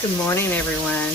Good morning, everyone.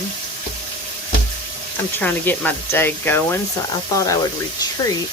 I'm trying to get my day going, so I thought I would retreat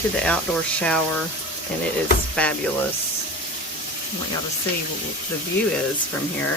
to the outdoor shower, and it is fabulous. I want y'all to see what the view is from here.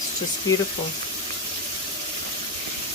It's just beautiful.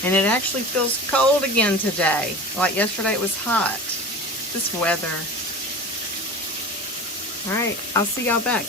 And it actually feels cold again today. Like yesterday it was hot. This weather. Alright, I'll see y'all back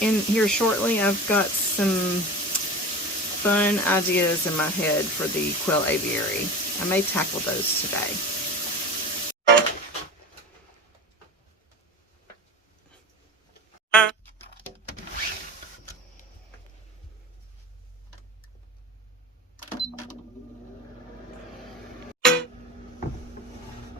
in here shortly. I've got some fun ideas in my head for the Quail Aviary. I may tackle those today.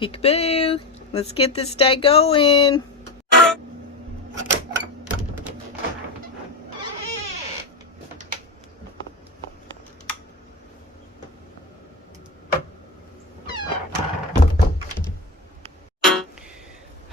Peekaboo! Let's get this day going.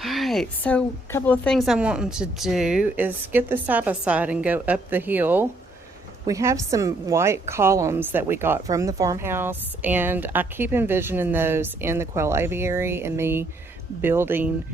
Alright, so a couple of things I'm wanting to do is get the side-by-side and go up the hill. We have some white columns that we got from the farmhouse, and I keep envisioning those in the Quail Aviary and me building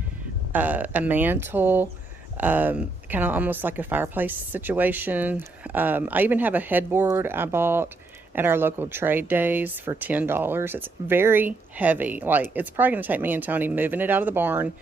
a mantle, kind of almost like a fireplace situation. I even have a headboard I bought at our local trade days for $10. It's very heavy. Like, it's probably going to take me and Tony moving it out of the barn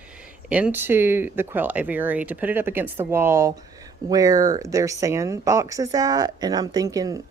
into the Quail Aviary to put it up against the wall where their sandbox is at, and I'm thinking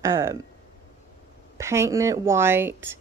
painting it white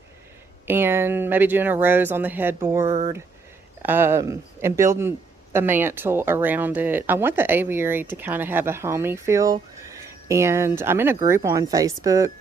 and maybe doing a rose on the headboard, and building a mantle around it. I want the aviary to kind of have a homey feel, and I'm in a group on Facebook.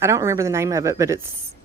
I don't remember the name of it, but it's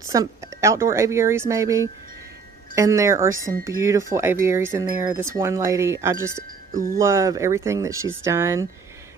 some outdoor aviaries maybe, and there are some beautiful aviaries in there. This one lady, I just love everything that she's done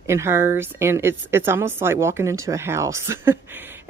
in hers, and it's almost like walking into a house.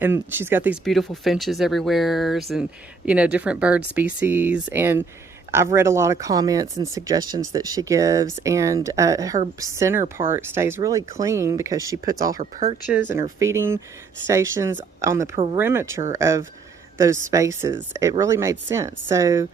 And she's got these beautiful finches everywhere, and different bird species, and I've read a lot of comments and suggestions that she gives, and her center part stays really clean because she puts all her perches and her feeding stations on the perimeter of those spaces. It really made sense. So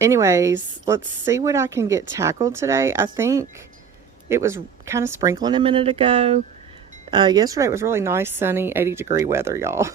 anyways, let's see what I can get tackled today. I think it was kind of sprinkling a minute ago. Yesterday it was really nice, sunny, 80-degree weather, y'all.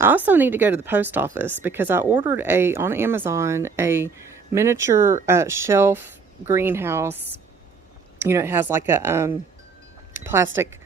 I also need to go to the post office because I ordered on Amazon a miniature shelf greenhouse. It has like a plastic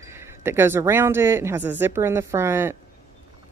that goes around it and has a zipper in the front,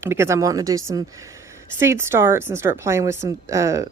because I'm wanting to do some seed starts and start playing with some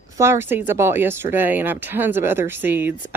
flower seeds I bought yesterday, and I have tons of other seeds,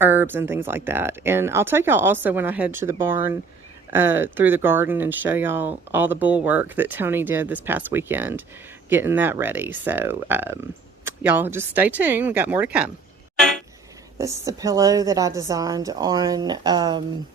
herbs and things like that. And I'll take y'all also when I head to the barn through the garden and show y'all all the bull work that Tony did this past weekend, getting that ready. So y'all just stay tuned. We got more to come. This is a pillow that I designed on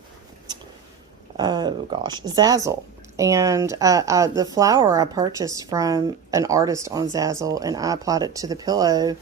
Zazzle. And the flower I purchased from an artist on Zazzle, and I applied it to the pillow,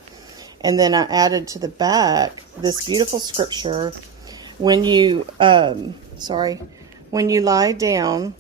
and then I added to the back this beautiful scripture. When you lie down,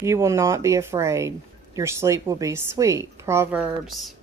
you will not be afraid. Your sleep will be sweet. Proverbs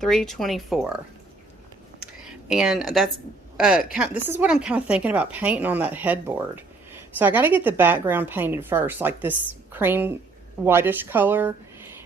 3:24. And that's this is what I'm kind of thinking about painting on that headboard. So I got to get the background painted first, like this cream whitish color,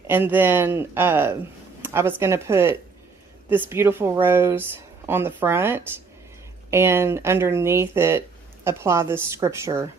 and then I was going to put this beautiful rose on the front, and underneath it apply this scripture,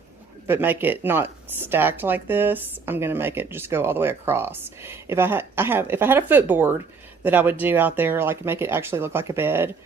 but make it not stacked like this. I'm going to make it just go all the way across. If I had a footboard that I would do out there, like make it actually look like a bed,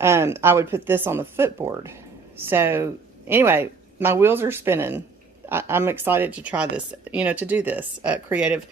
I would put this on the footboard. So anyway, my wheels are spinning. I'm excited to try this, to do this creative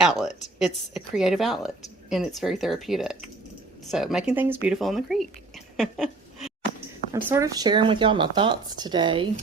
outlet. It's a creative outlet, and it's very therapeutic. So making things beautiful in the creek. I'm sort of sharing with y'all my thoughts today,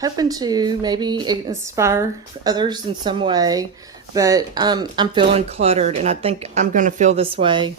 hoping to maybe inspire others in some way, but I'm feeling cluttered, and I think I'm going to feel this way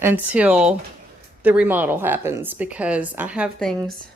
until the remodel happens, because I have things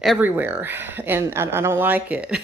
everywhere and I don't like it.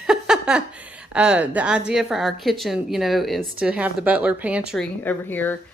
The idea for our kitchen, you know, is to have the butler pantry over here,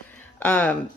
and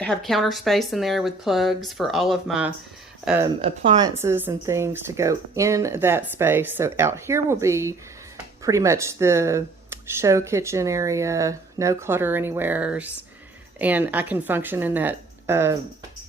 have counter space in there with plugs for all of my appliances and things to go in that space. So out here will be pretty much the show kitchen area, no clutter anywheres, and I can function in that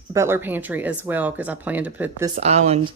butler pantry as well, because I plan to put this island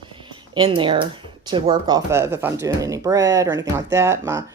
in there to work off of if I'm doing any bread or anything like that. My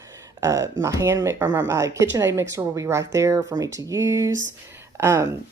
my KitchenAid mixer will be right there for me to use. But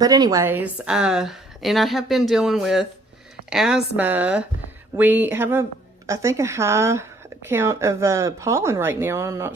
anyways, and I have been dealing with asthma. We have I think a high count of pollen right now.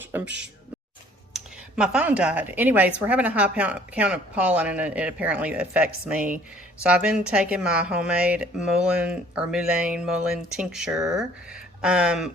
My phone died. Anyways, we're having a high count of pollen, and it apparently affects me. So I've been taking my homemade mullein tincture.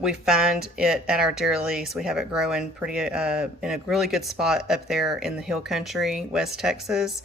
We find it at our deer lease. We have it growing pretty in a really good spot up there in the hill country, West Texas,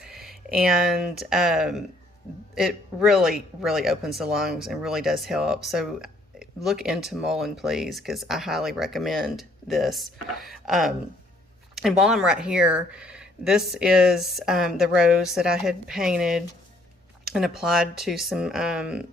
and it really opens the lungs and really does help. So look into mullein, please, because I highly recommend this. And while I'm right here, this is the rose that I had painted and applied to some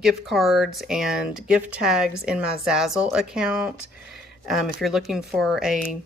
gift cards and gift tags in my Zazzle account. If you're looking for a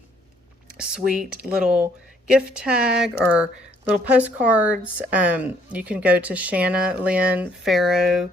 sweet little gift tag or little postcards, you can go to Shanna Lynn Farrow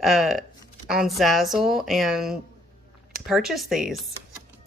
on Zazzle and purchase these.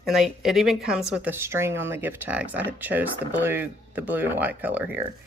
And it even comes with a string on the gift tags. I had chose the blue and white color here.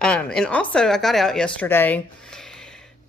And also, I got out yesterday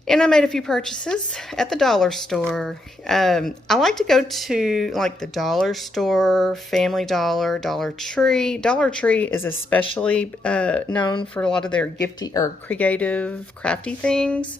and I made a few purchases at the dollar store. I like to go to like the dollar store, Family Dollar, Dollar Tree. Dollar Tree is especially known for a lot of their gifty or creative, crafty things.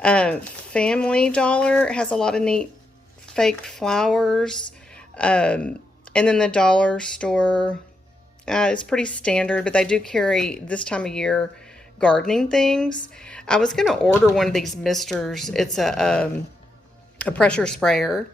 Family Dollar has a lot of neat fake flowers. And then the dollar store is pretty standard, but they do carry this time of year gardening things. I was going to order one of these misters. It's a pressure sprayer,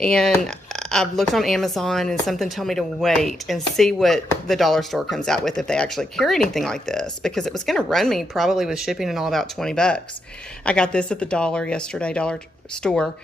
and I've looked on Amazon and something told me to wait and see what the dollar store comes out with, if they actually carry anything like this, because it was going to run me probably with shipping and all about $20. I got this at the dollar yesterday, dollar store,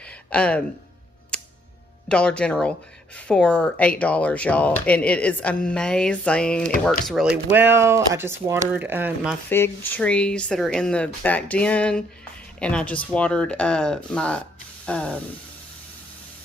Dollar General, for $8, y'all, and it is amazing. It works really well. I just watered my fig trees that are in the back den, and I just watered my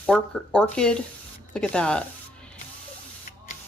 orchid. Look at that.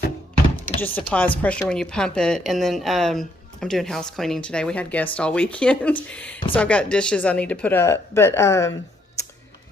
It just applies pressure when you pump it. And then I'm doing house cleaning today. We had guests all weekend, so I've got dishes I need to put up, but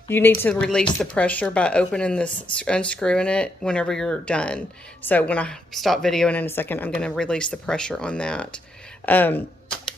you need to release the pressure by opening this, unscrewing it whenever you're done. So when I stop videoing in a second, I'm going to release the pressure on that. And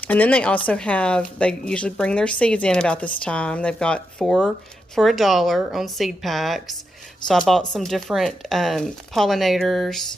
then they also have, they usually bring their seeds in about this time. They've got 4 for $1 on seed packs. So I bought some different pollinators,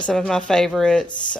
some of my favorites.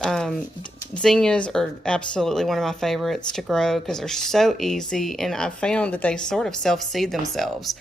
Zinnias are absolutely one of my favorites to grow because they're so easy, and I found that they sort of self-seed themselves.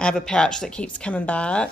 I have a patch that keeps coming back,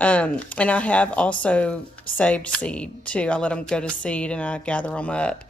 and I have also saved seed too. I let them go to seed and I gather them up.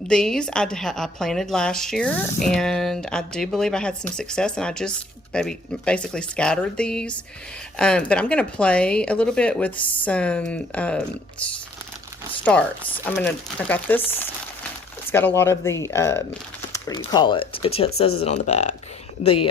These I planted last year, and I do believe I had some success, and I just basically scattered these. But I'm going to play a little bit with some starts. I got this. It's got a lot of the, what do you call it? It says it on the back. The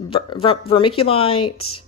vermiculite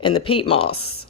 and the peat moss.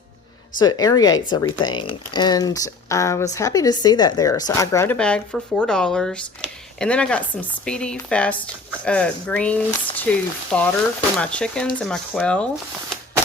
So it aerates everything. And I was happy to see that there. So I grabbed a bag for $4. And then I got some speedy, fast greens to fodder for my chickens and my quail.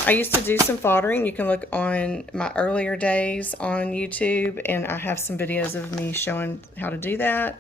I used to do some foddering. You can look on my earlier days on YouTube, and I have some videos of me showing how to do that.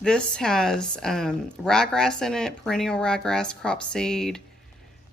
This has ryegrass in it, perennial ryegrass, crop seed,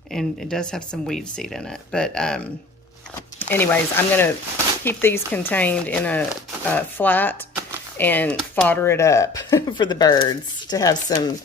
and it does have some weed seed in it. But anyways, I'm going to keep these contained in a flat and fodder it up for the birds to have some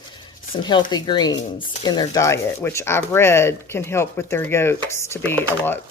healthy greens in their diet, which I've read can help with their yolks to be a lot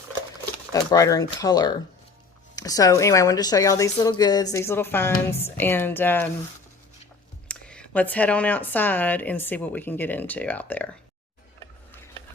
brighter in color. So anyway, I wanted to show y'all these little goods, these little finds, and let's head on outside and see what we can get into out there.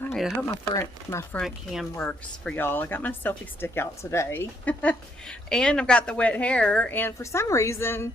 All right, I hope my front cam works for y'all. I got my selfie stick out today, and I've got the wet hair. And for some reason,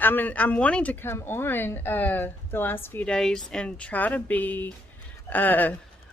I'm wanting to come on the last few days and try to be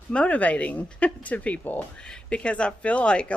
motivating to people, because I feel like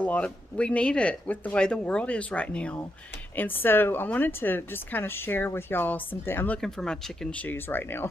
we need it with the way the world is right now. And so I wanted to just kind of share with y'all something. I'm looking for my chicken shoes right now.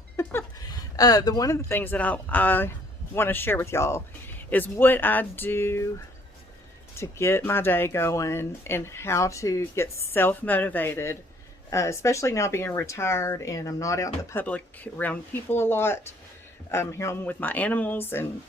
One of the things that I want to share with y'all is what I do to get my day going and how to get self-motivated, especially now being retired and I'm not out in the public around people a lot. I'm home with my animals, and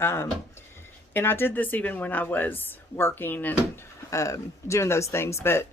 I did this even when I was working and doing those things. But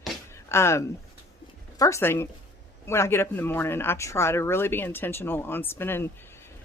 first thing, when I get up in the morning, I try to really be intentional on spending,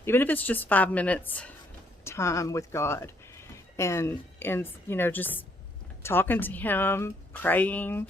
even if it's just 5 minutes, time with God, and just talking to Him, praying,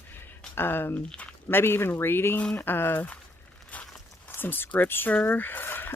maybe even reading some scripture.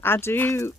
I do,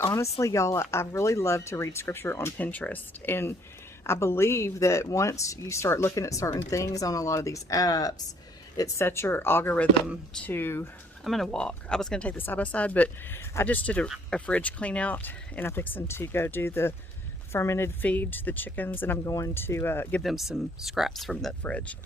honestly, y'all, I really love to read scripture on Pinterest, and I believe that once you start looking at certain things on a lot of these apps, it sets your algorithm to, I'm going to walk. I was going to take the side by side, but I just did a fridge clean out, and I'm fixing to go do the fermented feed to the chickens, and I'm going to give them some scraps from that fridge.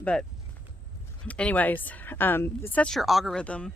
But anyways, it sets your algorithm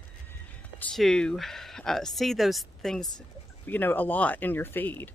to see those things, a lot in your feed.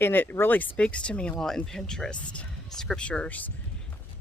And it really speaks to me a lot in Pinterest scriptures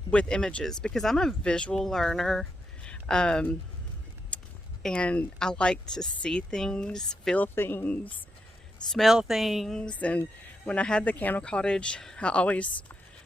with images, because I'm a visual learner. And I like to see things, feel things, smell things. And when I had the candle cottage, I always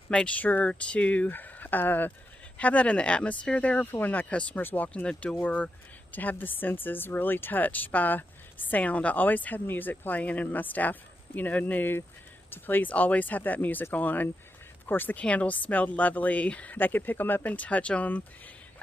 made sure to have that in the atmosphere there for when my customers walked in the door, to have the senses really touched by sound. I always had music playing, and my staff, knew to please always have that music on. Of course, the candles smelled lovely. They could pick them up and touch them.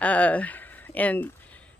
And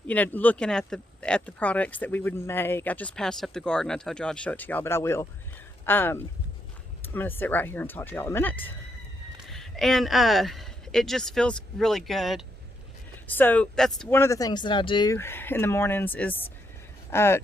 looking at the products that we would make. I just passed up the garden. I told you I'd show it to y'all, but I will. I'm gonna sit right here and talk to y'all a minute. And it just feels really good. So that's one of the things that I do in the mornings is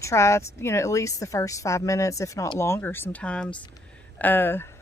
try, at least the first 5 minutes, if not longer sometimes,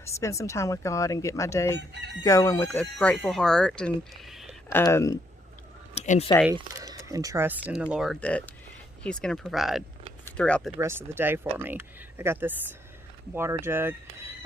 spend some time with God and get my day going with a grateful heart and faith and trust in the Lord that He's going to provide throughout the rest of the day for me. I got this water jug.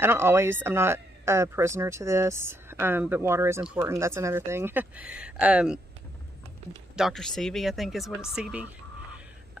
I'm not a prisoner to this, but water is important. That's another thing. Dr. Seavey, I think is what it's, Seavey.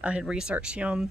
I had researched him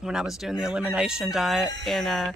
when I was doing the elimination diet and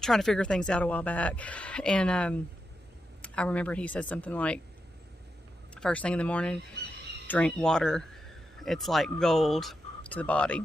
trying to figure things out a while back. And I remember he said something like, first thing in the morning, drink water. It's like gold to the body.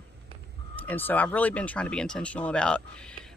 And so I've really been trying to be intentional about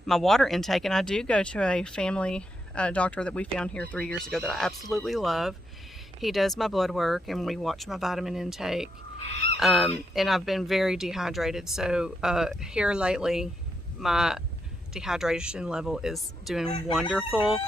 my water intake. And I do go to a family doctor that we found here 3 years ago that I absolutely love. He does my blood work and we watch my vitamin intake. And I've been very dehydrated. So here lately, my dehydration level is doing wonderful.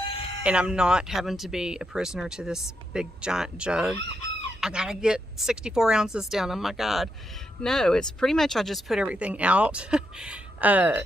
And I'm not having to be a prisoner to this big giant jug. I gotta get 64 ounces down. Oh my God. No, it's pretty much I just put everything out. I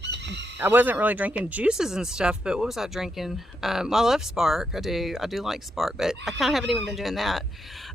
wasn't really drinking juices and stuff, but what was I drinking? I love Spark. I do like Spark, but I kind of haven't even been doing that.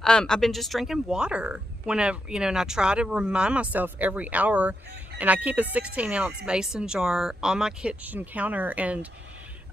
I've been just drinking water whenever, and I try to remind myself every hour, and I keep a 16-ounce mason jar on my kitchen counter, and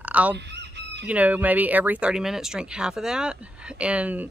I'll, maybe every 30 minutes drink half of that. And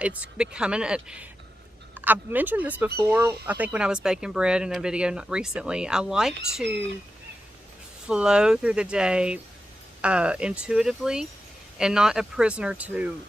it's becoming I've mentioned this before, I think when I was baking bread in a video recently. I like to flow through the day intuitively and not a prisoner to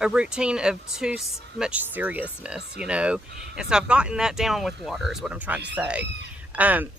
a routine of too much seriousness, you know. And so I've gotten that down with water is what I'm trying to say.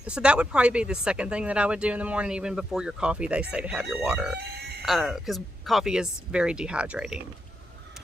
So that would probably be the second thing that I would do in the morning, even before your coffee. They say to have your water, because coffee is very dehydrating.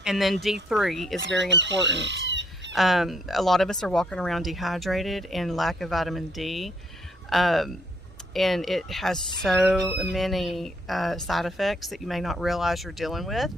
And then D3 is very important. A lot of us are walking around dehydrated and lack of vitamin D. And it has so many side effects that you may not realize you're dealing with.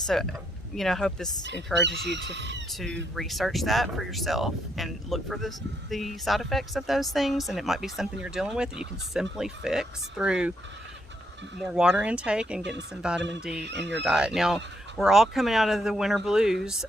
So, you know, I hope this encourages you to research that for yourself and look for the side effects of those things. And it might be something you're dealing with that you can simply fix through more water intake and getting some vitamin D in your diet. Now, we're all coming out of the winter blues.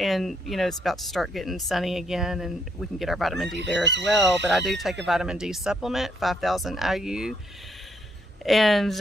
And, you know, it's about to start getting sunny again, and we can get our vitamin D there as well. But I do take a vitamin D supplement, 5,000 IU. And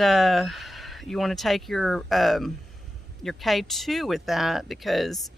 you want to take your K2 with that, because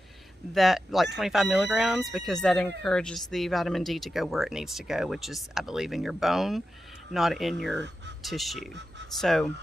that, like 25 milligrams, because that encourages the vitamin D to go where it needs to go, which is, I believe, in your bone, not in your tissue. So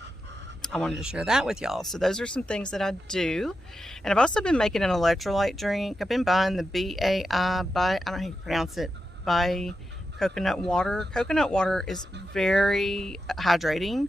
I wanted to share that with y'all. So those are some things that I do. And I've also been making an electrolyte drink. I've been buying the BAI, I don't know how you pronounce it, by coconut water. Coconut water is very hydrating.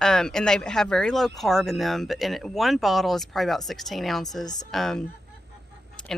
And they have very low carb in them, but in one bottle is probably about 16 ounces. And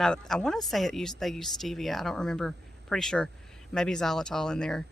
I want to say they use stevia. I don't remember. Pretty sure. Maybe xylitol in there.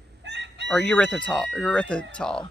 Or erythritol.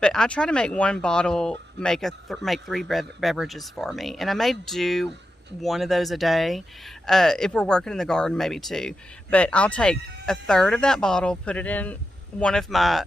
But I try to make one bottle make 3 beverages for me. And I may do one of those a day. If we're working in the garden, maybe 2. But I'll take a third of that bottle, put it in one of my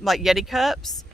like Yeti cups.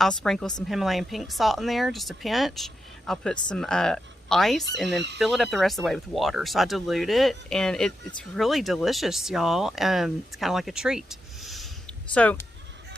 I'll sprinkle some Himalayan pink salt in there, just a pinch. I'll put some ice and then fill it up the rest of the way with water. So I dilute it, and it's really delicious, y'all. It's kind of like a treat. So,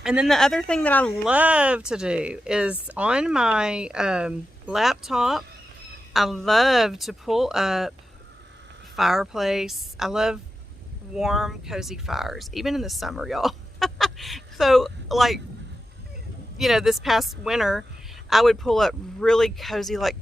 and then the other thing that I love to do is on my laptop, I love to pull up fireplace. I love warm, cozy fires, even in the summer, y'all. So, like, you know, this past winter, I would pull up really cozy, like,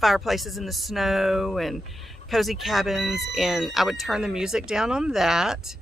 fireplaces in the snow and cozy cabins, and I would turn the music down on that.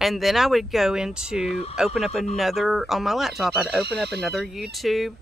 And then I would go open up another, on my laptop, I'd open up another YouTube.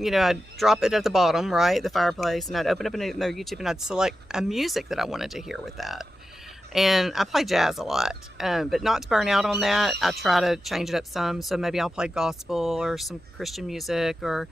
You know, I'd drop it at the bottom, right, the fireplace, and I'd open up another YouTube, and I'd select a music that I wanted to hear with that. And I play jazz a lot, but not to burn out on that. I try to change it up some, so maybe I'll play gospel or some Christian music, or,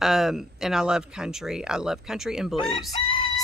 and I love country. I love country and blues.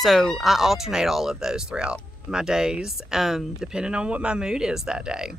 So I alternate all of those throughout my days, depending on what my mood is that day.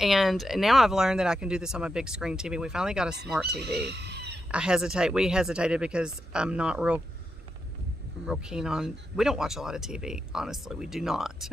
And now I've learned that I can do this on my big screen TV. We finally got a smart TV. We hesitated because I'm not real keen on, we don't watch a lot of TV, honestly. We do not.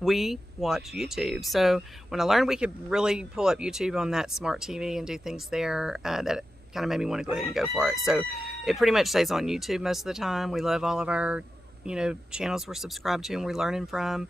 We watch YouTube. So when I learned we could really pull up YouTube on that smart TV and do things there, that kind of made me want to go ahead and go for it. So it pretty much stays on YouTube most of the time. We love all of our, you know, channels we're subscribed to and we're learning from.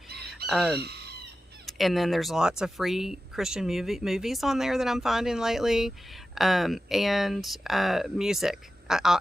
And then there's lots of free Christian movies on there that I'm finding lately. And music.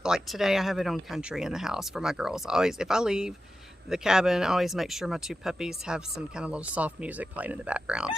Like today I have it on country in the house for my girls. Always, if I leave the cabin, I always make sure my 2 puppies have some kind of little soft music playing in the background.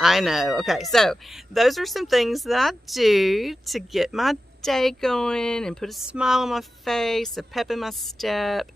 I know. Okay, so those are some things that I do to get my day going and put a smile on my face, a pep in my step.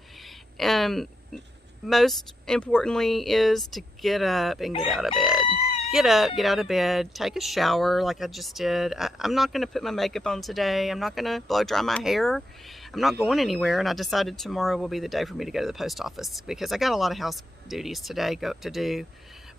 And most importantly is to get up and get out of bed. Get up, get out of bed, take a shower like I just did. I'm not going to put my makeup on today. I'm not going to blow dry my hair. I'm not going anywhere, and I decided tomorrow will be the day for me to go to the post office because I got a lot of house duties today to do.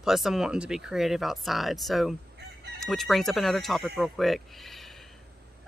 Plus, I'm wanting to be creative outside. So, which brings up another topic real quick.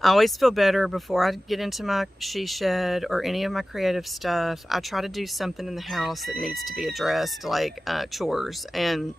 I always feel better before I get into my she shed or any of my creative stuff. I try to do something in the house that needs to be addressed, like chores. And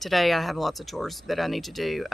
today I have lots of chores that I need to do,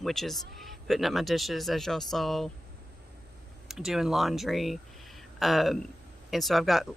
which is putting up my dishes, as y'all saw, doing laundry. And so I've got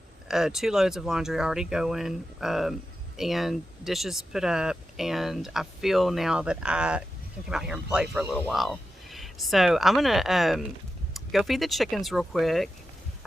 2 loads of laundry already going, and dishes put up, and I feel now that I can come out here and play for a little while. So I'm gonna go feed the chickens real quick,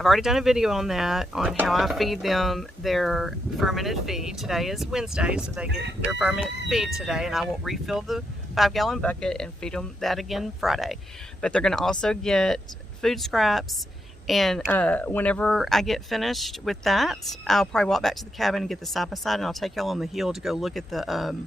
I've already done a video on that, on how I feed them their fermented feed. Today is Wednesday, so they get their fermented feed today, and I will refill the 5-gallon bucket and feed them that again Friday. But they're going to also get food scraps, and whenever I get finished with that, I'll probably walk back to the cabin and get the side-by-side, and I'll take y'all on the hill to go look at the what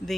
do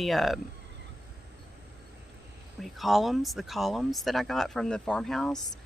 you call them? The columns that I got from the farmhouse.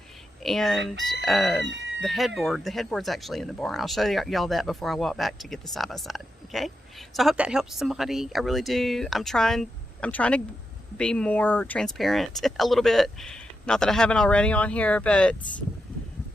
And the headboard's actually in the barn. I'll show y'all that before I walk back to get the side-by-side. Okay, so I hope that helps somebody. I really do. I'm trying to be more transparent a little bit. Not that I haven't already on here, but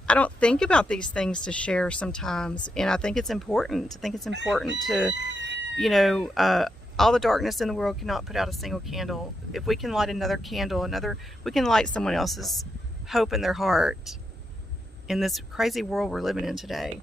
I don't think about these things to share sometimes, and I think it's important. I think it's important to, you know, all the darkness in the world cannot put out a single candle. If we can light another candle, we can light someone else's hope in their heart in this crazy world we're living in today.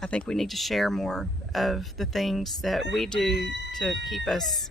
I think we need to share more of the things that we do to keep us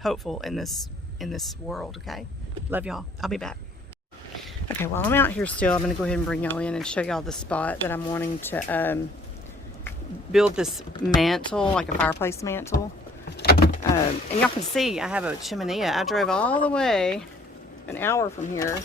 hopeful in this world. Okay, love y'all. I'll be back. Okay, while I'm out here still, I'm going to go ahead and bring y'all in and show y'all the spot that I'm wanting to build this mantle, like a fireplace mantle. And y'all can see I have a chimney. I drove all the way an hour from here.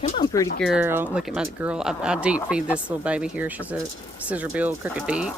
Come on, pretty girl. Look at my girl. I deep feed this little baby here. She's a scissor bill, crooked beak.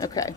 Okay.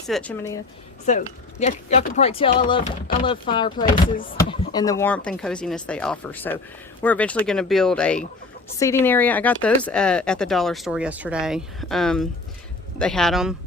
See that chimney? So y'all can probably tell I love fireplaces and the warmth and coziness they offer. So we're eventually going to build a seating area. I got those at the dollar store yesterday. They had them.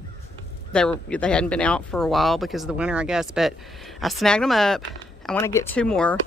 They hadn't been out for a while because of the winter, I guess. But I snagged them up. I want to get 2 more.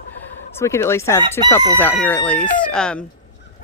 So we could at least have 2 couples out here at least. And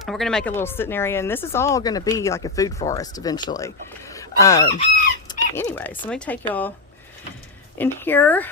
we're going to make a little sitting area. And this is all going to be like a food forest eventually. Anyway, so let me take y'all in here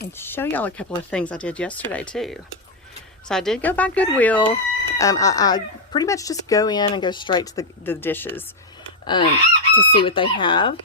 and show y'all a couple of things I did yesterday too. So I did go by Goodwill. I pretty much just go in and go straight to the dishes to see what they have.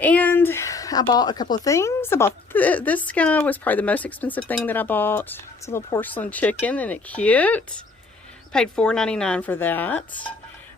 And I bought a couple of things. I bought this guy was probably the most expensive thing that I bought. It's a little porcelain chicken, and it's cute. Paid $4.99 for that.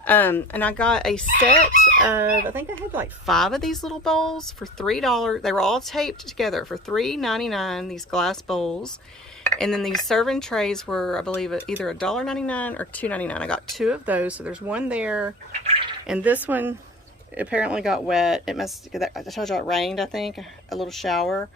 And I got a set of, I think I had like 5 of these little bowls for $3. They were all taped together for $3.99, these glass bowls. And then these serving trays were, I believe, either $1.99 or $2.99. I got 2 of those. So there's one there. And this one apparently got wet. It must, I told you it rained, I think, a little shower.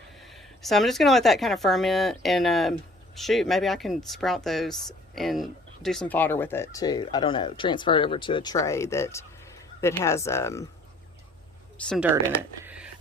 So I'm just going to let that kind of ferment, and shoot, maybe I can sprout those and do some fodder with it too. I don't know, transfer it over to a tray that has some dirt in it.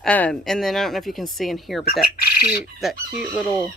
And then I don't know if you can see in here, but that cute little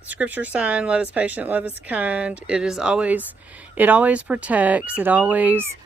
scripture sign, love is patient, love is kind. It always protects, it always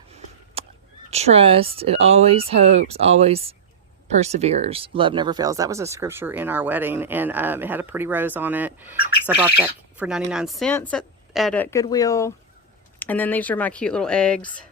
trusts, it always hopes, always perseveres. Love never fails. That was a scripture in our wedding, and it had a pretty rose on it. So I bought that for 99 cents at Goodwill. And then these are my cute little eggs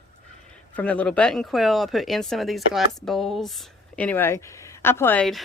from the little button quail. I put in some of these glass bowls. Anyway, I played.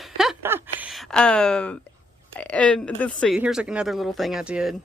And let's see, here's another little thing I did.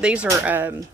These are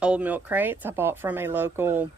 old milk crates I bought from a local,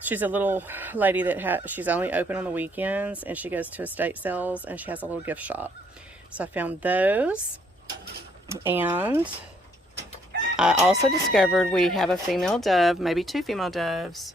she's a little lady that she's only open on the weekends, and she goes to estate sales, and she has a little gift shop. So I found those, and I also discovered we have a female dove, maybe 2 female doves.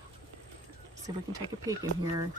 Let's see if we can take a peek in here.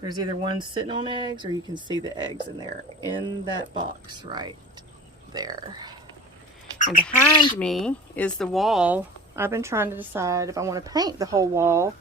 There's either one sitting on eggs, or you can see the eggs in there, in that box right there. And behind me is the wall. I've been trying to decide if I want to paint the whole wall.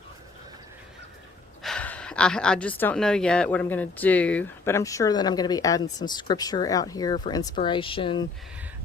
I just don't know yet what I'm going to do, but I'm sure that I'm going to be adding some scripture out here for inspiration.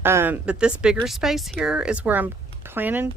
But this bigger space here is where I'm planning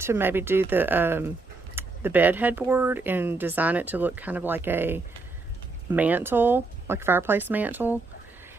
to maybe do the bed headboard and design it to look kind of like a mantle, like a fireplace mantle.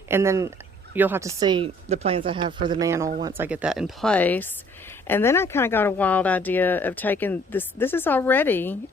And then you'll have to see the plans I have for the mantle once I get that in place. And then I kind of got a wild idea of taking this. This is already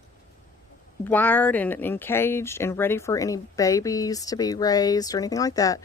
wired and caged and ready for any babies to be raised or anything like that.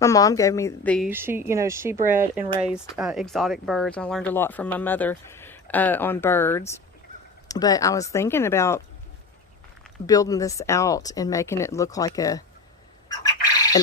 My mom gave me these. She bred and raised exotic birds. I learned a lot from my mother on birds. But I was thinking about building this out and making it look like an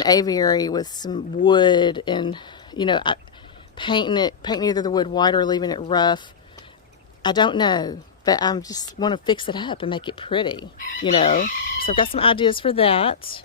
aviary with some wood, and painting either the wood white or leaving it rough. I don't know, but I just want to fix it up and make it pretty, So I've got some ideas for that.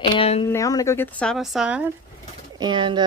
And now I'm going to go get the side-by-side, and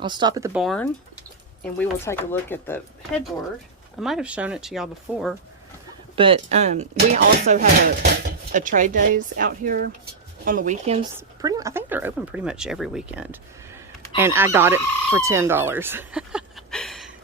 I'll stop at the barn, and we will take a look at the headboard. I might have shown it to y'all before, but we also have a trade days out here on the weekends. I think they're open pretty much every weekend. And I got it for $10.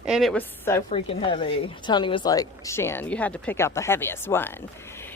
And it was so freaking heavy. Tony was like, Shan, you had to pick out the heaviest one.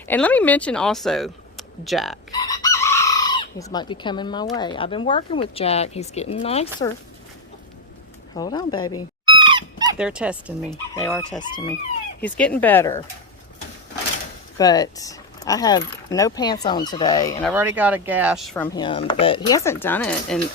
And let me mention also Jack. He might be coming my way. I've been working with Jack. He's getting nicer. Hold on, baby. They're testing me. They are testing me. He's getting better. But I have no pants on today, and I've already got a gash from him, but he hasn't done it in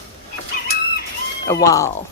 a while,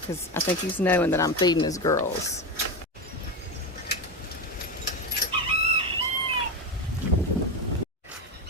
because I think he's knowing that I'm feeding his girls.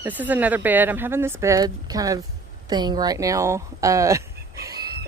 This is another bed. I'm having this bed kind of thing right now.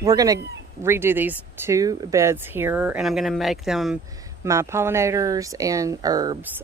We're going to redo these 2 beds here, and I'm going to make them my pollinators and herbs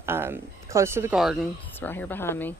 close to the garden. It's right here behind me.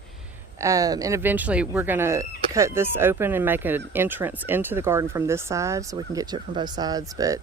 And eventually we're going to cut this open and make an entrance into the garden from this side so we can get to it from both sides. But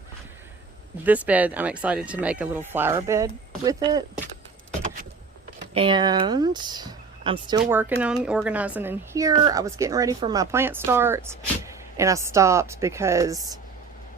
this bed, I'm excited to make a little flower bed with it. And I'm still working on organizing in here. I was getting ready for my plant starts, and I stopped because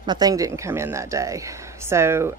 my thing didn't come in that day. So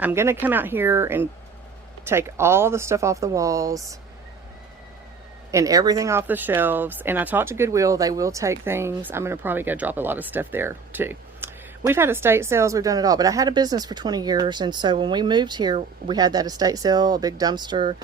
I'm going to come out here and take all the stuff off the walls and everything off the shelves. And I talked to Goodwill. They will take things. I'm going to probably go drop a lot of stuff there too. We've had estate sales. We've done it all. But I had a business for 20 years. And so when we moved here, we had that estate sale, a big dumpster.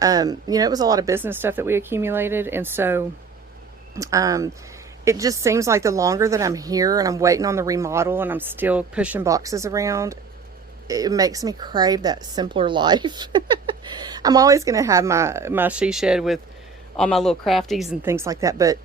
It was a lot of business stuff that we accumulated. And so it just seems like the longer that I'm here and I'm waiting on the remodel and I'm still pushing boxes around, it makes me crave that simpler life. I'm always going to have my she shed with all my little crafties and things like that. But,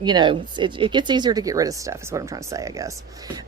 it gets easier to get rid of stuff is what I'm trying to say, I guess.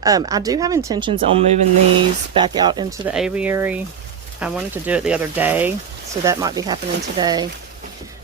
I do have intentions on moving these back out into the aviary. I wanted to do it the other day, so that might be happening today.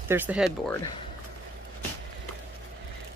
There's the headboard.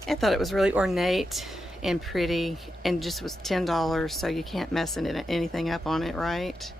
I thought it was really ornate and pretty, and just was $10, so you can't mess anything up on it, right?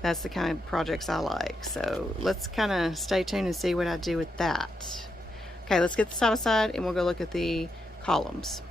That's the kind of projects I like. So let's kind of stay tuned and see what I do with that. Okay, let's get the side by side and we'll go look at the columns.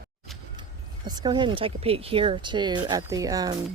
Let's go ahead and take a peek here too at the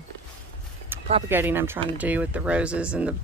propagating I'm trying to do with the roses, and I've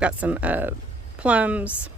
got some plums,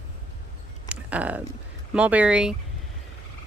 mulberry,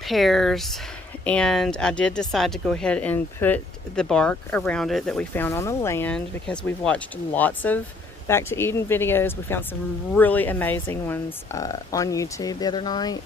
pears, and I did decide to go ahead and put the bark around it that we found on the land, because we've watched lots of Back to Eden videos. We found some really amazing ones on YouTube the other night,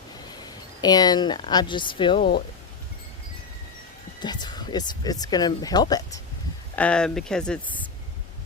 and I just feel it's going to help it because it's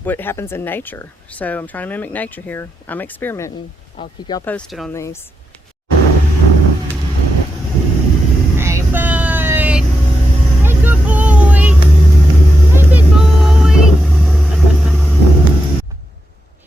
what happens in nature. So I'm trying to mimic nature here. I'm experimenting. I'll keep y'all posted on these.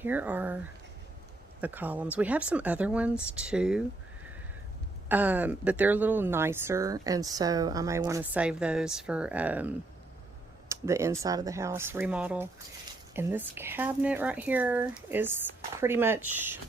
Here are the columns. We have some other ones too, but they're a little nicer, and so I may want to save those for the inside of the house remodel. And this cabinet right here is pretty much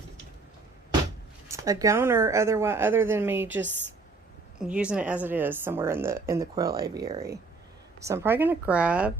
a goner other than me just using it as it is somewhere in the Quail aviary. So I'm probably going to grab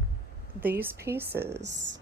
these pieces.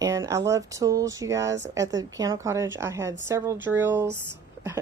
And I love tools, you guys. At the Candle Cottage, I had several drills,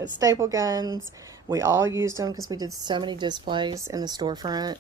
staple guns. We all used them because we did so many displays in the storefront.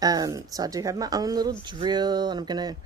So I do have my own little drill, and I'm going to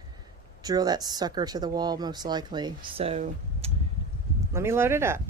drill that sucker to the wall most likely. So let me load it up.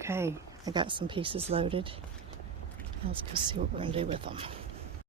Okay, I got some pieces loaded. Let's go see what we're gonna do with them.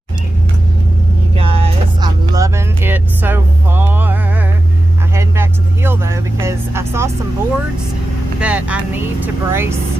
You guys, I'm loving it so far. I'm heading back to the hill though because I saw some boards that I need to brace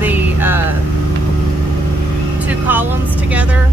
the 2 columns together,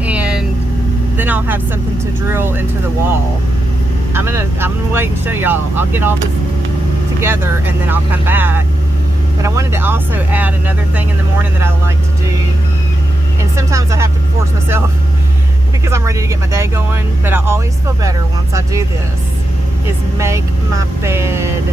and then I'll have something to drill into the wall. I'm gonna wait and show y'all. I'll get all this together and then I'll come back. But I wanted to also add another thing in the morning that I like to do. And sometimes I have to force myself because I'm ready to get my day going. But I always feel better once I do this, is make my bed.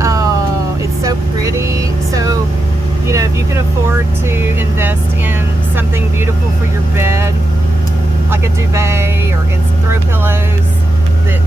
Oh, it's so pretty. So, you know, if you can afford to invest in something beautiful for your bed, like a duvet or in some throw pillows that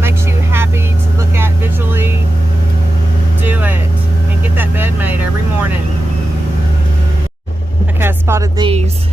makes you happy to look at visually, do it and get that bed made every morning. Okay, I spotted these.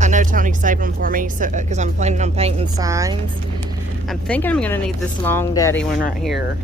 I know Tony saved them for me because I'm planning on painting signs. I'm thinking I'm going to need this long daddy one right here.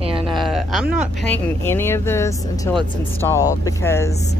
And I'm not painting any of this until it's installed because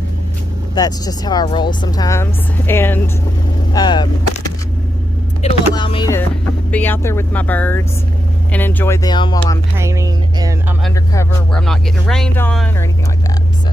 that's just how I roll sometimes. And it'll allow me to be out there with my birds and enjoy them while I'm painting, and I'm undercover where I'm not getting rained on or anything like that. So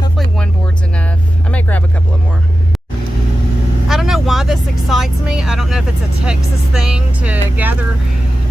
hopefully one board's enough. I may grab a couple of more. I don't know why this excites me. I don't know if it's a Texas thing to gather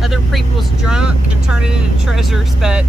other people's junk and turn it into treasures, but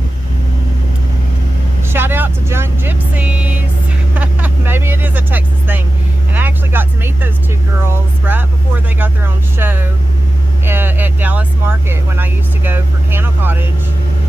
shout out to Junk Gypsies. Maybe it is a Texas thing. And I actually got to meet those 2 girls right before they got their own show at Dallas Market when I used to go for Candle Cottage.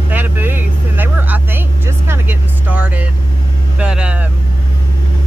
They had a booth and they were, I think, just kind of getting started. But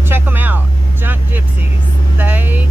check them out, Junk Gypsies. They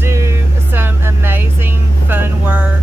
do some amazing fun work,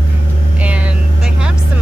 and they have some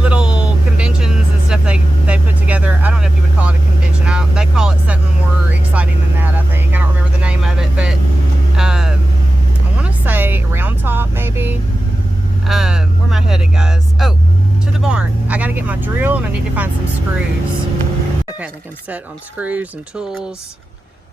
little conventions and stuff they put together. I don't know if you would call it a convention. They call it something more exciting than that, I think. I don't remember the name of it, but I want to say Round Top, maybe. Where am I headed, guys? Oh, to the barn. I got to get my drill, and I need to find some screws. Okay, I think I'm set on screws and tools.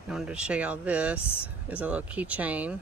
I wanted to show y'all this is a little keychain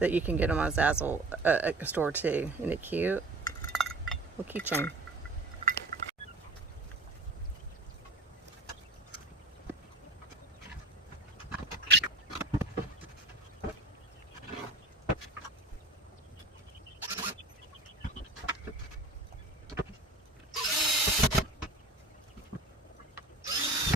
that you can get on my Zazzle store too. Isn't it cute? Little keychain.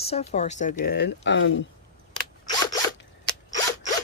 So far so good.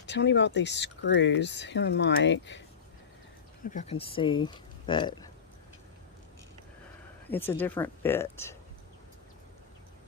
Tony bought these screws, him and Mike. I don't know if y'all can see, but it's a different bit.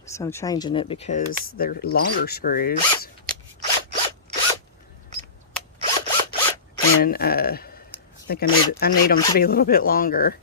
So I'm changing it because they're longer screws. And I think I need them to be a little bit longer.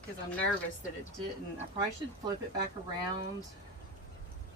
Because I'm nervous that it didn't. I probably should flip it back around,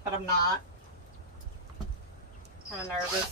but I'm not. Kind of nervous.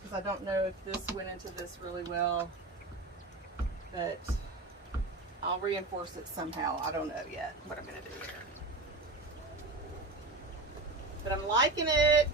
Because I don't know if this went into this really well, but I'll reinforce it somehow. I don't know yet what I'm going to do here. But I'm liking it.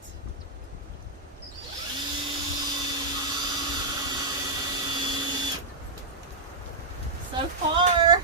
So far.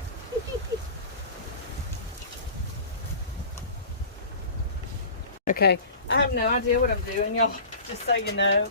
Okay, I have no idea what I'm doing, y'all, just so you know.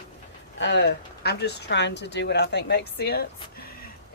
I'm just trying to do what I think makes sense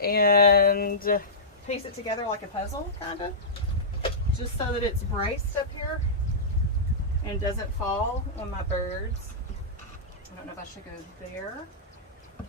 and piece it together like a puzzle, kind of, just so that it's braced up here and doesn't fall on my birds. I don't know if I should go there or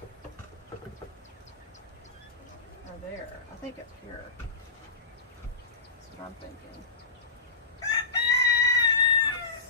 there. I think up here. That's what I'm thinking.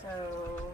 So,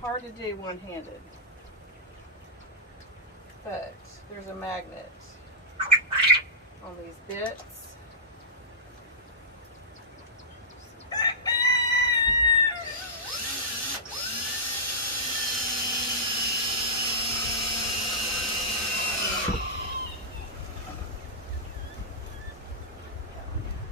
hard to do one-handed, but there's a magnet on these bits,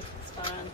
sorry. It's fine.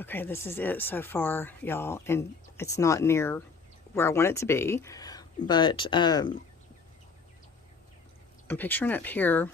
Okay, this is it so far, y'all, and it's not near where I want it to be, but I'm picturing up here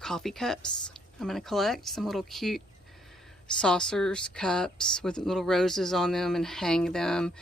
coffee cups. I'm going to collect some little cute saucers, cups with little roses on them and hang them.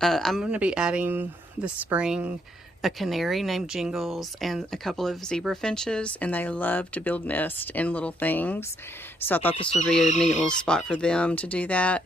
I'm going to be adding this spring a canary named Jingles and a couple of zebra finches, and they love to build nests in little things. So I thought this would be a neat little spot for them to do that.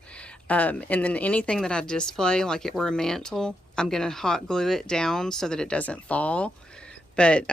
And then anything that I display, like it were a mantle, I'm going to hot glue it down so that it doesn't fall. But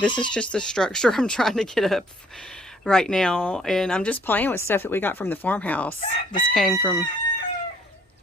this is just the structure I'm trying to get up right now, and I'm just playing with stuff that we got from the farmhouse. This came from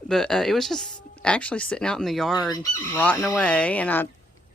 it was just actually sitting out in the yard rotting away, and I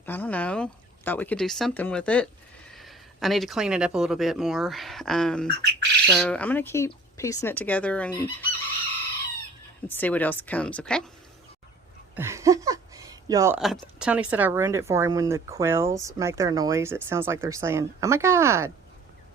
don't know, thought we could do something with it. I need to clean it up a little bit more, so I'm gonna keep piecing it together and see what else comes. Okay. Y'all, Tony said I ruined it for him. When the quails make their noise, it sounds like they're saying, oh my god,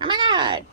oh my god.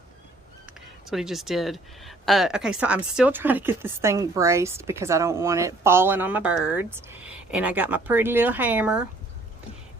That's what he just did. Okay, so I'm still trying to get this thing braced because I don't want it falling on my birds. And I got my pretty little hammer,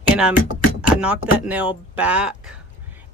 and I knocked that nail back.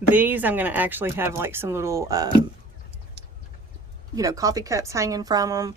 These I'm going to actually have like some little, you know, coffee cups hanging from them.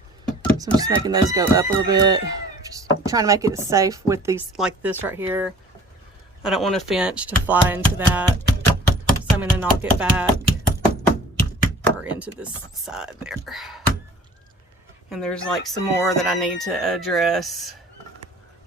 So I'm just making those go up a little bit. Just trying to make it safe with these, like this right here. I don't want a finch to fly into that. So I'm going to knock it back. Into this side there, and there's like some more that I need to address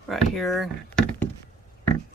right here.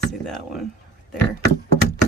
See that one right there?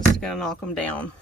Just gonna knock them down.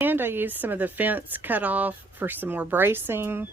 And I used some of the fence cut off for some more bracing.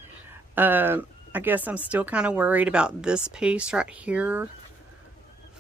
I guess I'm still kind of worried about this piece right here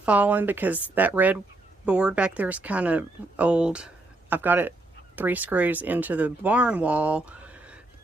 falling because that red board back there is kind of old. I've got it 3 screws into the barn wall.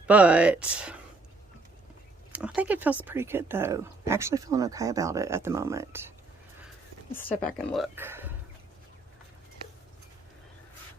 But I think it feels pretty good though. Actually feeling okay about it at the moment. Let's step back and look.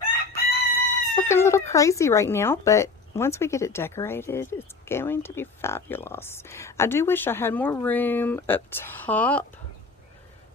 It's looking a little crazy right now, but once we get it decorated, it's going to be fabulous. I do wish I had more room up top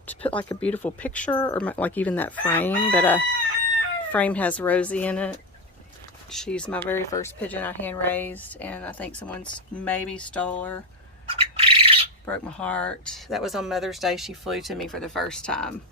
to put like a beautiful picture, or like even that frame, but frame has Rosie in it. She's my very first pigeon I hand raised, and I think someone's maybe stole her. Broke my heart. That was on Mother's Day. She flew to me for the first time.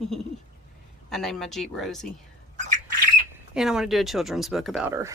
I named my Jeep Rosie. And I want to do a children's book about her.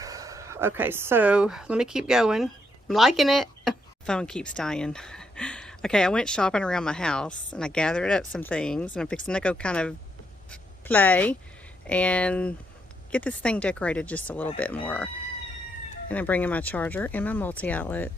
Okay, so let me keep going. I'm liking it. Phone keeps dying. Okay, I went shopping around my house, and I gathered up some things, and I'm fixing to go kind of play and get this thing decorated just a little bit more. And I'm bringing my charger and my multi-outlet.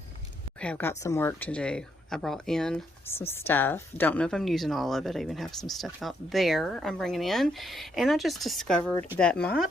Okay, I've got some work to do. I brought in some stuff. Don't know if I'm using all of it. I even have some stuff out there I'm bringing in. And I just discovered that my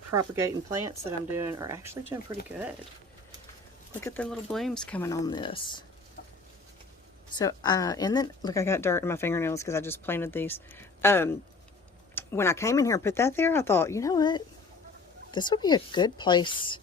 propagating plants that I'm doing are actually doing pretty good. Look at the little blooms coming on this. So, and then, look, I got dirt in my fingernails because I just planted these. When I came in here and put that there, I thought, you know what? This would be a good place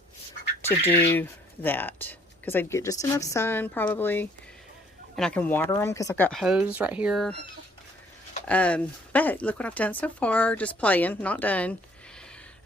to do that. Because I'd get just enough sun, probably. And I can water them because I've got hose right here. But look what I've done so far. Just playing, not done.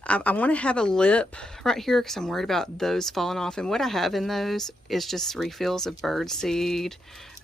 I want to have a lip right here because I'm worried about those falling off. And what I have in those is just refills of bird seed,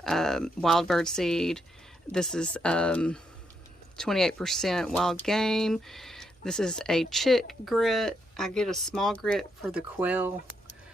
wild bird seed. This is 28% wild game. This is a chick grit. I get a small grit for the quail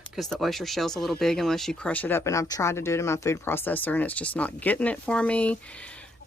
because the oyster shell's a little big unless you crush it up, and I've tried to do it in my food processor and it's just not getting it for me.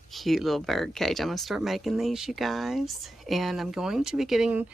Cute little bird cage. I'm gonna start making these, you guys, and I'm going to be getting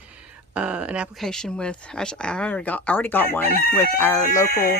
an application with, actually, I already got one with our local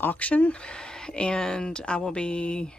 auction, and I will be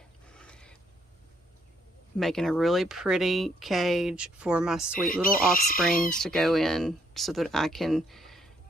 making a really pretty cage for my sweet little offsprings to go in, so that I can,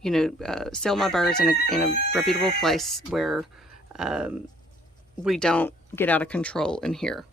you know, sell my birds in a reputable place where we don't get out of control in here.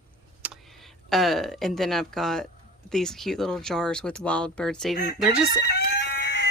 And then I've got these cute little jars with wild bird seed. And they're just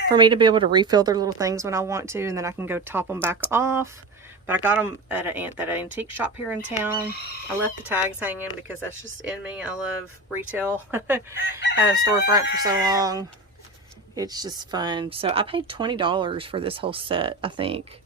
for me to be able to refill their little things when I want to, and then I can go top them back off. But I got them at that antique shop here in town. I left the tags hanging because that's just in me. I love retail. I had a storefront for so long. It's just fun. So I paid $20 for this whole set, I think.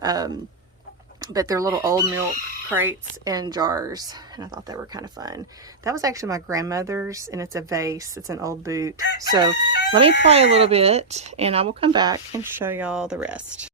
But they're little old milk crates and jars, and I thought they were kind of fun. That was actually my grandmother's, and it's a vase. It's an old boot. So let me play a little bit, and I will come back and show y'all the rest.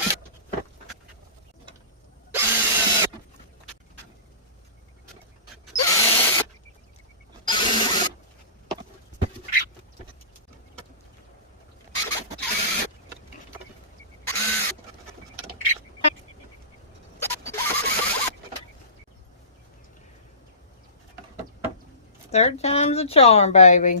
Third time's a charm, baby.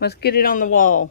Let's get it on the wall.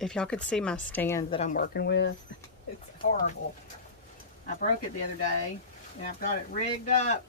If y'all could see my stand that I'm working with, it's horrible. I broke it the other day, and I've got it rigged up.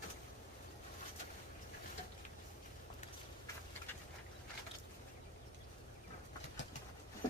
I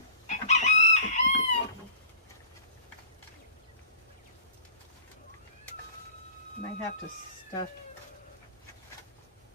may have to stuff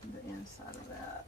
the inside of that.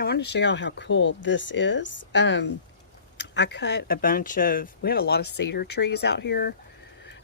I wanted to show y'all how cool this is. I cut a bunch of, we have a lot of cedar trees out here.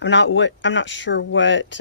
I'm not sure what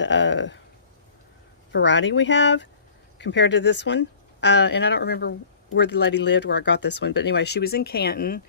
variety we have compared to this one. And I don't remember where the lady lived where I got this one, but anyway, she was in Canton,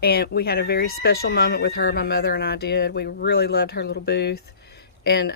and we had a very special moment with her. My mother and I did. We really loved her little booth, and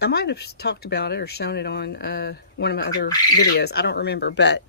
I might have talked about it or shown it on one of my other videos. I don't remember, but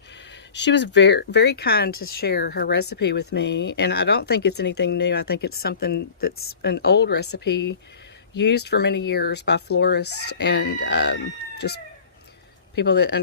she was very, very kind to share her recipe with me, and I don't think it's anything new. I think it's something that's an old recipe used for many years by florists and just people that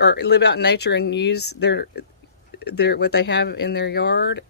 or live out in nature and use their what they have in their yard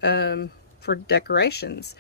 for decorations.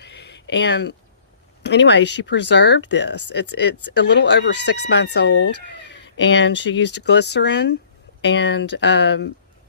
And anyway, she preserved this. It's a little over 6 months old, and she used glycerin and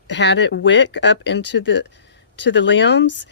had it wick up into the limbs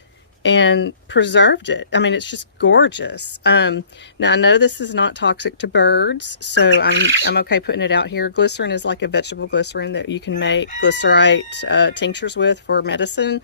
and preserved it. I mean, it's just gorgeous. Now I know this is not toxic to birds, so I'm okay putting it out here. Glycerin is like a vegetable glycerin that you can make glycerite tinctures with for medicine.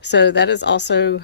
So that is also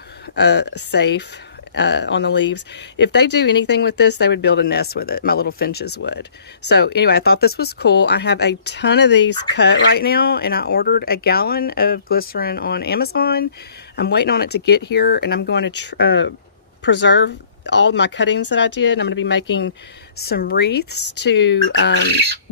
safe. on the leaves. If they do anything with this, they would build a nest with it. My little finches would. So anyway, I thought this was cool. I have a ton of these cut right now, and I ordered a gallon of glycerin on Amazon. I'm waiting on it to get here, and I'm going to preserve all my cuttings that I did. I'm going to be making some wreaths to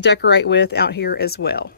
decorate with out here as well.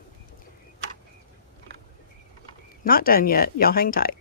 Not done yet. Y'all hang tight.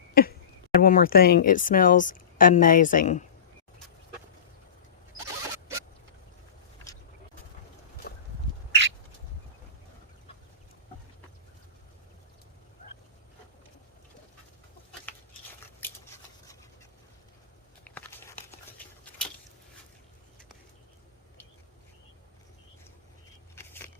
And one more thing. It smells amazing.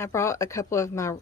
I brought a couple of my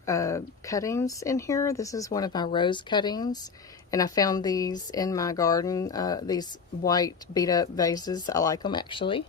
cuttings in here. This is one of my rose cuttings, and I found these in my garden, these white beat up vases. I like them actually.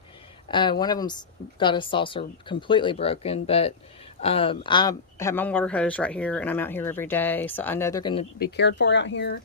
One of them's got a saucer completely broken, but I have my water hose right here, and I'm out here every day, so I know they're going to be cared for out here.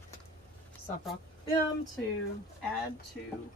So I brought them to add to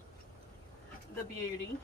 the beauty.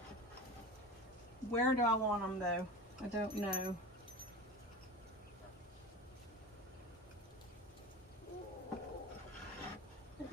Where do I want them though? I don't know.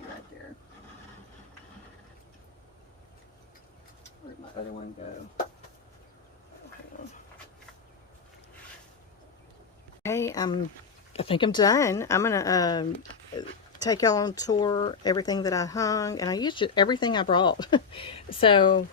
Right there. Where'd my other one go? Okay, I think I'm done. I'm gonna take y'all on tour everything that I hung, and I used everything I brought. So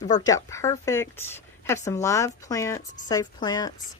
worked out perfect. Have some live plants, safe plants,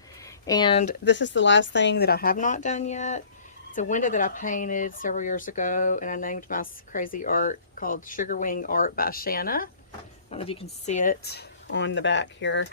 and this is the last thing that I have not done yet. It's a window that I painted several years ago, and I named my crazy art called Sugar Wing Art by Shanna. I don't know if you can see it on the back here.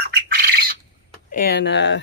And I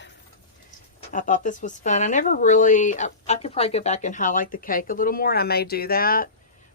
thought this was fun. I never really, I could probably go back and highlight the cake a little more, and I may do that.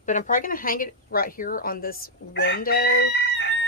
But I'm probably going to hang it right here on this window,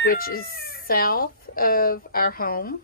which is south of our home.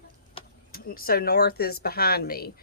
So north is behind me.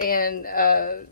And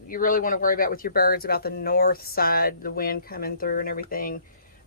you really want to worry about with your birds about the north side, the wind coming through and everything.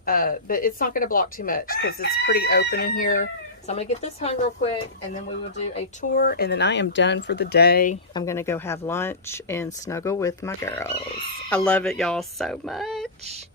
But it's not going to block too much because it's pretty open in here. So I'm going to get this hung real quick, and then we will do a tour, and then I am done for the day. I'm going to go have lunch and snuggle with my girls. I love it, y'all, so much.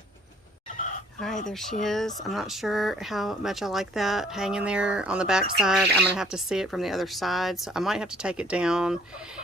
All right, there she is. I'm not sure how much I like that hanging there on the back side. I'm going to have to see it from the other side, so I might have to take it down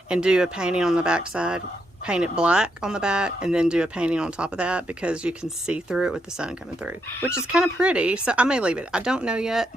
and do a painting on the back side, paint it black on the back, and then do a painting on top of that because you can see through it with the sun coming through, which is kind of pretty, so I may leave it. I don't know yet.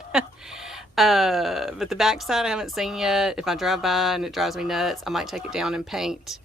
But the back side I haven't seen yet. If I drive by and it drives me nuts, I might take it down and paint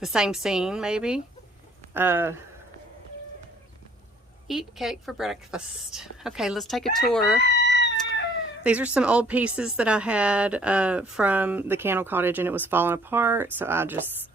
the same scene maybe. Eat cake for breakfast. Okay, let's take a tour. These are some old pieces that I had from the candle cottage, and it was falling apart, so I just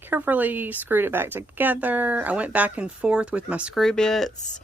carefully screwed it back together. I went back and forth with my screw bits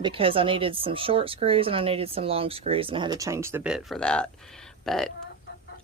because I needed some short screws and I needed some long screws, and I had to change the bit for that. But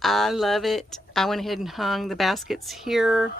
I love it. I went ahead and hung the baskets here.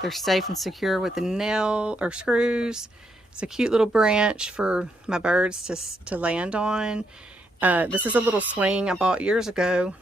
They're safe and secure with the nail or screws. It's a cute little branch for my birds to land on. This is a little swing I bought years ago,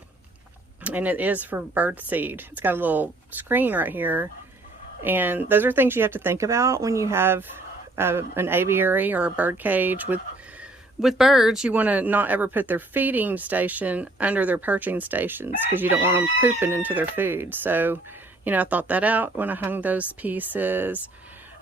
and it is for bird seed. It's got a little screen right here, and those are things you have to think about when you have an aviary or a bird cage with birds. You want to not ever put their feeding station under their perching stations because you don't want them pooping into their food. So, you know, I thought that out when I hung those pieces.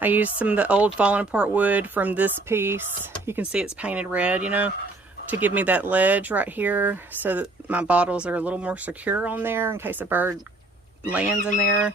I used some of the old fallen apart wood from this piece. You can see it's painted red, you know, to give me that ledge right here so that my bottles are a little more secure on there in case a bird lands in there.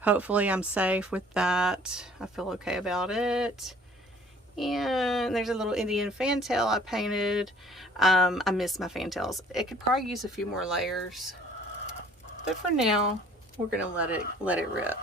Hopefully I'm safe with that. I feel okay about it. And there's a little Indian fantail I painted. I miss my fantails. It could probably use a few more layers, but for now we're gonna let it rip.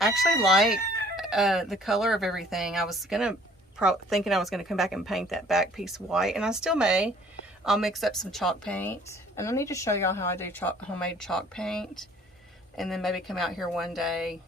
I actually like the color of everything. I was thinking I was gonna come back and paint that back piece white, and I still may. I'll mix up some chalk paint, and I need to show y'all how I do homemade chalk paint, and then maybe come out here one day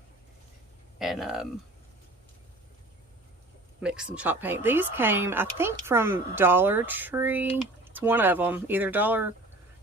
and mix some chalk paint. These came, I think, from Dollar Tree. It's one of them, either Dollar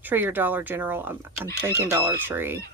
Tree or Dollar General. I'm thinking Dollar Tree.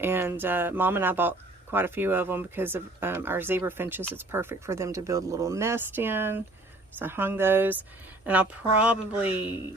And Mom and I bought quite a few of them because of our zebra finches. It's perfect for them to build a little nest in. So I hung those, and I'll probably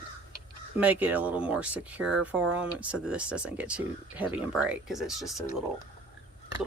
make it a little more secure for them so that this doesn't get too heavy and break, because it's just a little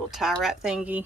tie wrap thingy.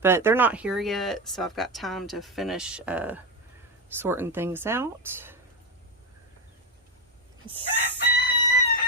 But they're not here yet, so I've got time to finish sorting things out.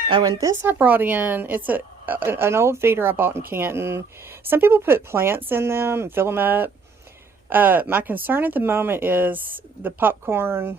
Oh, and this I brought in. It's an old feeder I bought in Canton. Some people put plants in them and fill them up. My concern at the moment is the popcorn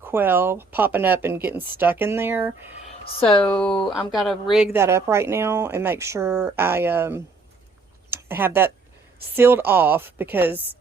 quail popping up and getting stuck in there. So I'm gotta rig that up right now and make sure I have that sealed off, because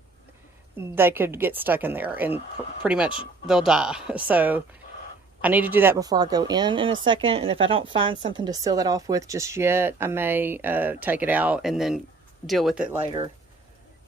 they could get stuck in there and pretty much they'll die. So I need to do that before I go in a second. And if I don't find something to seal that off with just yet, I may take it out and then deal with it later.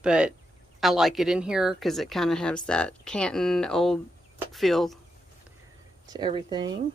But I like it in here because it kind of has that Canton old feel to everything.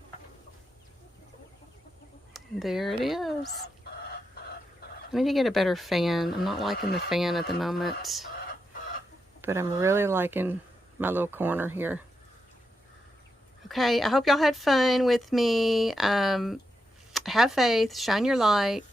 There it is. I need to get a better fan. I'm not liking the fan at the moment, but I'm really liking my little corner here. Okay, I hope y'all had fun with me. Have faith, shine your light,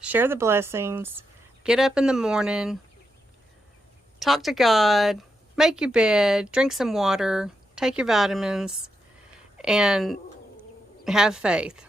share the blessings, get up in the morning, talk to God, make your bed, drink some water, take your vitamins, and have faith.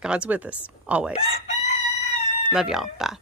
God's with us, always. Love y'all. Bye.